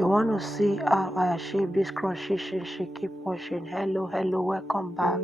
You want to see how I achieve this crunchy shin? Keep watching. Hello, welcome back.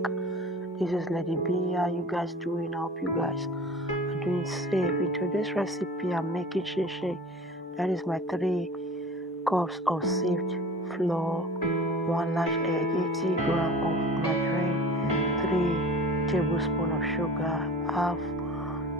This is Lady B. How you guys doing? I hope you guys are doing safe. In today's recipe, I'm making shin. That is my 3 cups of sieved flour, 1 large egg, 80 grams of margarine, 3 tablespoons of sugar, half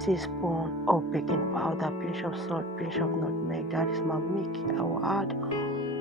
teaspoon of baking powder, pinch of salt, pinch of nutmeg. That is my milk. I will add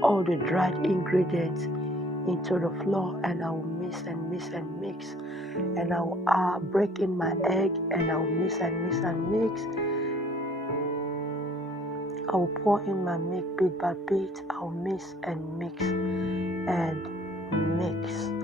all the dried ingredients into the flour and I will mix and mix. And I will break in my egg and I will mix. I will pour in my milk bit by bit. I will mix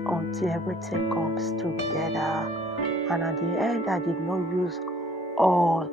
until everything comes together. And at the end, I did not use all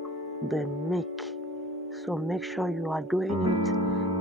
the milk. So make sure you are doing it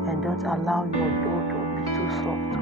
and don't allow your dough to be too soft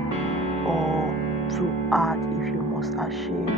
or too hard if you must achieve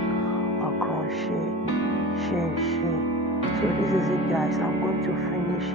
a crunchy shin. So this is it, guys. I'm going to finish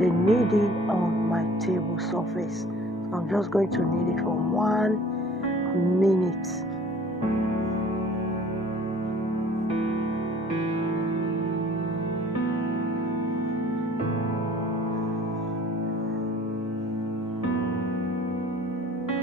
the kneading on my table surface. So I'm just going to knead it for 1 minute.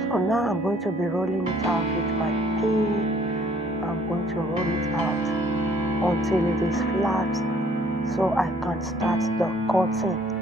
So now I'm going to be rolling it out with my pin. I'm going to roll it out until it is flat so I can start the cutting.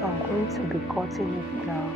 I'm going to be cutting it now.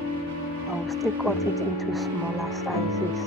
I will still cut it into smaller sizes.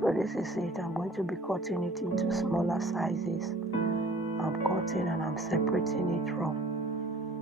So this is it. I'm going to be cutting it into smaller sizes. I'm cutting and I'm separating it from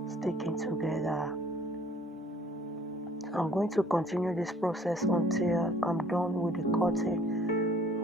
sticking together. I'm going to continue this process until I'm done with the cutting.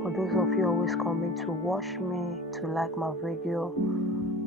For those of you always coming to watch me, to like my video,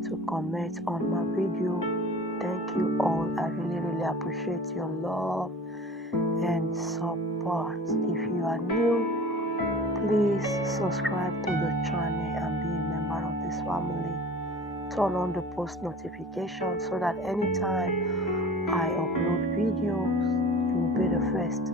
to comment on my video, thank you all. I really appreciate your love and support. If you are new, please subscribe to the channel and be a member of this family. Turn on the post notification so that anytime I upload videos, you will be the first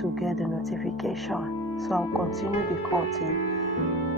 to get the notification. So I'll continue the cutting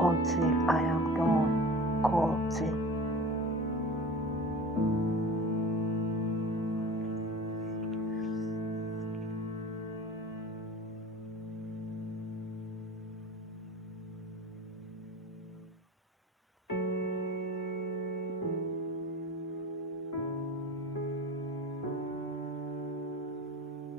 until I am done cutting.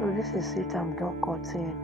So this is it. I'm done cutting.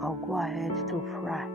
I'll go ahead to fry.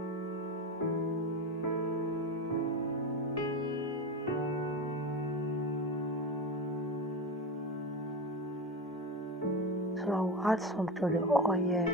So I'll add some to the oil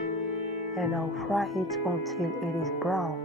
and I'll fry it until it is brown.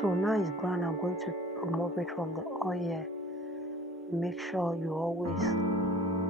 So now it's brown. I'm going to remove it from the oil. Make sure you always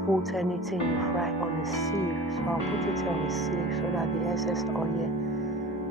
put anything you fry on a sieve. So I'll put it on a sieve so that the excess oil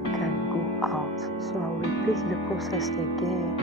can go out. So I'll repeat the process again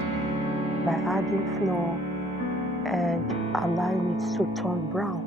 by adding flour and allowing it to turn brown.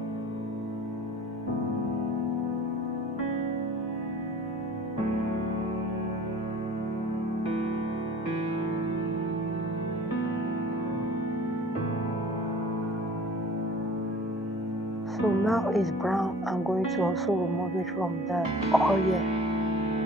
So now it's brown. I'm going to also remove it from the oil.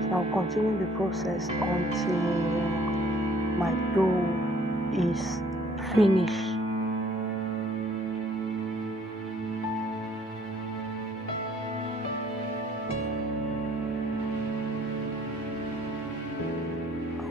So I'll continue the process until my dough is finished.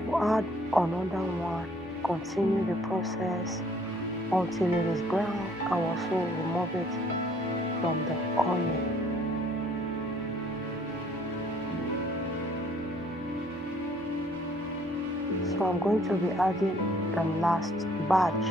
I'll add another one, continue the process until it is brown. I'll also remove it from the oil. So I'm going to be adding the last batch.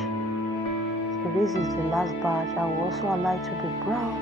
So this is the last batch. I will also allow it to be brown.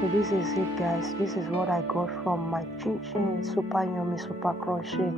So this is it, guys. This is what I got from my chin chin. Super yummy, super crunchy.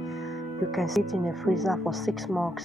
You can sit in the freezer for 6 months.